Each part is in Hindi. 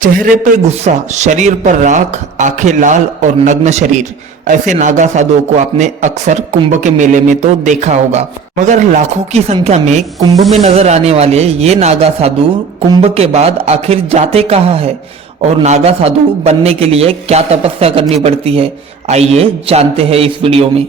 चेहरे पे गुस्सा, शरीर पर राख, आंखें लाल और नग्न शरीर। ऐसे नागा साधुओं को आपने अक्सर कुंभ के मेले में तो देखा होगा, मगर लाखों की संख्या में कुंभ में नजर आने वाले ये नागा साधु कुंभ के बाद आखिर जाते कहाँ है और नागा साधु बनने के लिए क्या तपस्या करनी पड़ती है, आइए जानते हैं इस वीडियो में।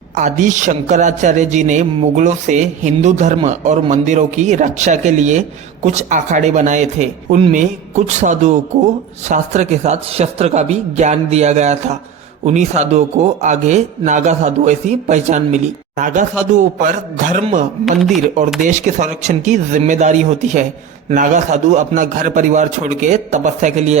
आदि शंकराचार्य जी ने मुगलों से हिंदू धर्म और मंदिरों की रक्षा के लिए कुछ अखाड़े बनाए थे। उनमें कुछ साधुओं को शास्त्र के साथ शस्त्र का भी ज्ञान दिया गया था। उन्हीं साधुओं को आगे नागा साधु ऐसी पहचान मिली। नागा साधुओं पर धर्म, मंदिर और देश के संरक्षण की जिम्मेदारी होती है। नागा साधु अपना घर परिवार छोड़ के तपस्या के लिए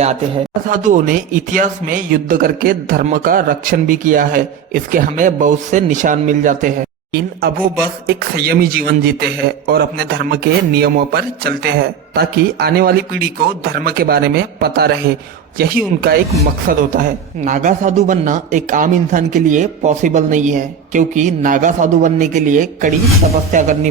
आते हैं। साधुओं ने इतिहास में युद्ध करके धर्म का रक्षण भी किया है। इसके हमें बहुत से निशान मिल जाते हैं। इन अब वो बस एक संयमी जीवन जीते हैं और अपने धर्म के नियमों पर चलते हैं ताकि आने वाली पीढ़ी को धर्म के बारे में पता रहे। यही उनका एक मकसद होता है। नागा साधु बनना एक आम इंसान के लिए पॉसिबल नहीं है, क्योंकि नागा साधु बनने के लिए कड़ी तपस्या करनी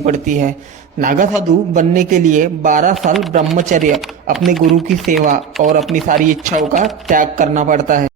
पड़ती है। नागा साधु बनने के लिए 12 साल ब्रह्मचर्य, अपने गुरु की सेवा और अपनी सारी इच्छाओं का त्याग करना पड़ता है।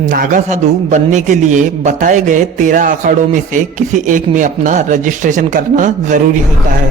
नागा साधु बनने के लिए बताए गए 13 अखाड़ों में से किसी एक में अपना रजिस्ट्रेशन करना जरूरी होता है,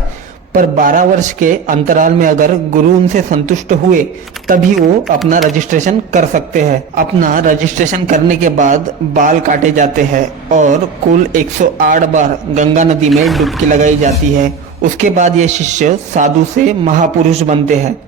पर 12 वर्ष के अंतराल में अगर गुरु उनसे संतुष्ट हुए तभी वो अपना रजिस्ट्रेशन कर सकते हैं। अपना रजिस्ट्रेशन करने के बाद बाल काटे जाते हैं और कुल 108 बार गंगा नदी में डुबकी लगाई जाती है। उसके बाद ये शिष्य साधु से महापुरुष बनते हैं।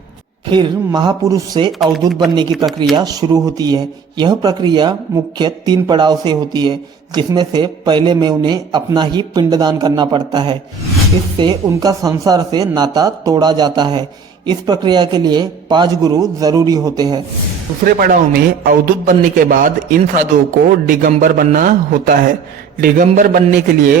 फिर महापुरुष से अवधूत बनने की प्रक्रिया शुरू होती है। यह प्रक्रिया मुख्य 3 पड़ाव से होती है, जिसमें से पहले में उन्हें अपना ही पिंडदान करना पड़ता है। इससे उनका संसार से नाता तोड़ा जाता है। इस प्रक्रिया के लिए 5 गुरु जरूरी होते हैं। दूसरे पड़ाव में अवधूत बनने के बाद इन साधुओं को दिगंबर बनना होता है। दिगंबर बनने के लिए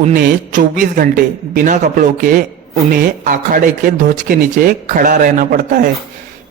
उन्हें 24 घंटे बिना कपड़ों के उन्हें अखाड़े के ध्वज के नीचे खड़ा रहना पड़ता है।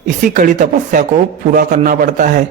इसी कड़ी तपस्या को पूरा करना पड़ता है।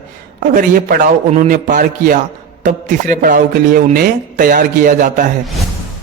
अगर ये पड़ाव उन्होंने पार किया तब तीसरे पड़ाव के लिए उन्हें तैयार किया जाता है।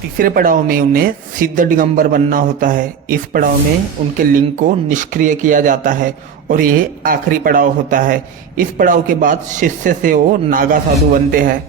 तीसरे पड़ाव में उन्हें सिद्ध दिगंबर बनना होता है। इस पड़ाव में उनके लिंग को निष्क्रिय किया जाता है और ये आखिरी पड़ाव होता है। इस पड़ाव के बाद शिष्य से वो नागा साधु बनते हैं।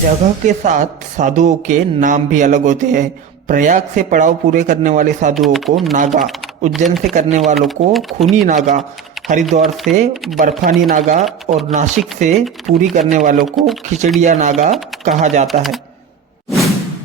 जगह के साथ साधुओं के नाम भी अलग होते हैं। प्रयाग से पड़ाव पूरे करने वाले साधुओं को नागा, उज्जैन से करने वालों को खूनी नागा, हरिद्वार से बर्फानी नागा और नासिक से पूरी करने वालों को खिचड़िया नागा कहा जाता है।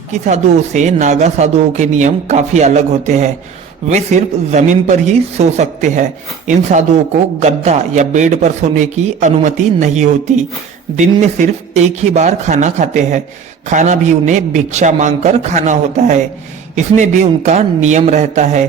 कि साधुओं से नागा साधुओं के नियम काफी अलग होते हैं। वे सिर्फ जमीन पर ही सो सकते हैं। इन साधुओं को गद्दा या बेड पर सोने की अनुमति नहीं होती। दिन में सिर्फ एक ही बार खाना खाते हैं। खाना भी उन्हें भिक्षा मांगकर खाना होता है। इसमें भी उनका नियम रहता है।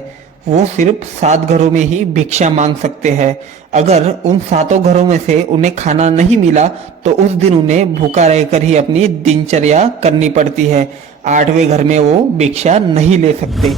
वो सिर्फ 7 घरों में ही भिक्षा मांग सकते हैं। अगर उन 7 घरों में से उन्हें खाना नहीं मिला तो उस दिन उन्हें भूखा रहकर ही अपनी दिनचर्या करनी पड़ती है। 8वें घर में वो भिक्षा नहीं ले सकते।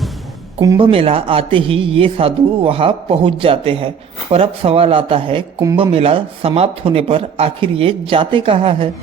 कुंभ मेला आते ही ये साधु वहां पहुंच जाते हैं। पर अब सवाल आता है, कुंभ मेला समाप्त होने पर आखिर ये जाते कहाँ है?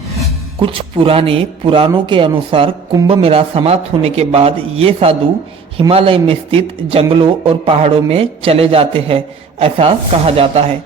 कुछ पुराने पुराणों के अनुसार कुंभ मेला समाप्त होने के बाद ये साधु हिमालय में स्थित जंगलों और पहाड़ों में चले जाते हैं, ऐसा कहा जाता है।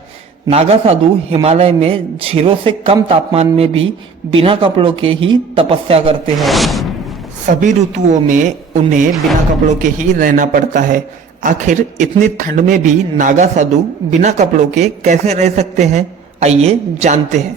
नागा साधु हिमालय में 0 से कम तापमान में भी बिना कपड़ों के ही तपस्या करते हैं। सभी ऋतुओं में उन्हें बिना कपड़ों के ही रहना पड़ता है। आखिर इतनी ठंड में भी नागा साधु बिना कपड़ों के कैसे रह सकते हैं, आइए जानते हैं।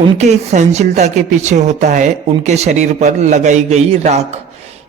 उनके इस सहनशीलता के पीछे होता है उनके शरीर पर लगाई गई राख,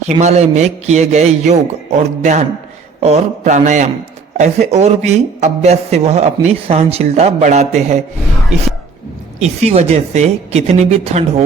हिमालय में किए गए योग और ध्यान और प्राणायाम। ऐसे और भी अभ्यास से वह अपनी सहनशीलता बढ़ाते हैं। इसी वजह से कितनी भी ठंड हो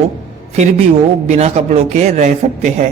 फिर भी वो बिना कपड़ों के रह सकते हैं।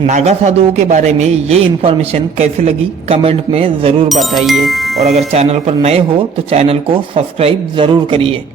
नागा साधुओं के बारे में ये इन्फॉर्मेशन कैसी लगी कमेंट में ज़रूर बताइए और अगर चैनल पर नए हो तो चैनल को सब्सक्राइब ज़रूर करिए।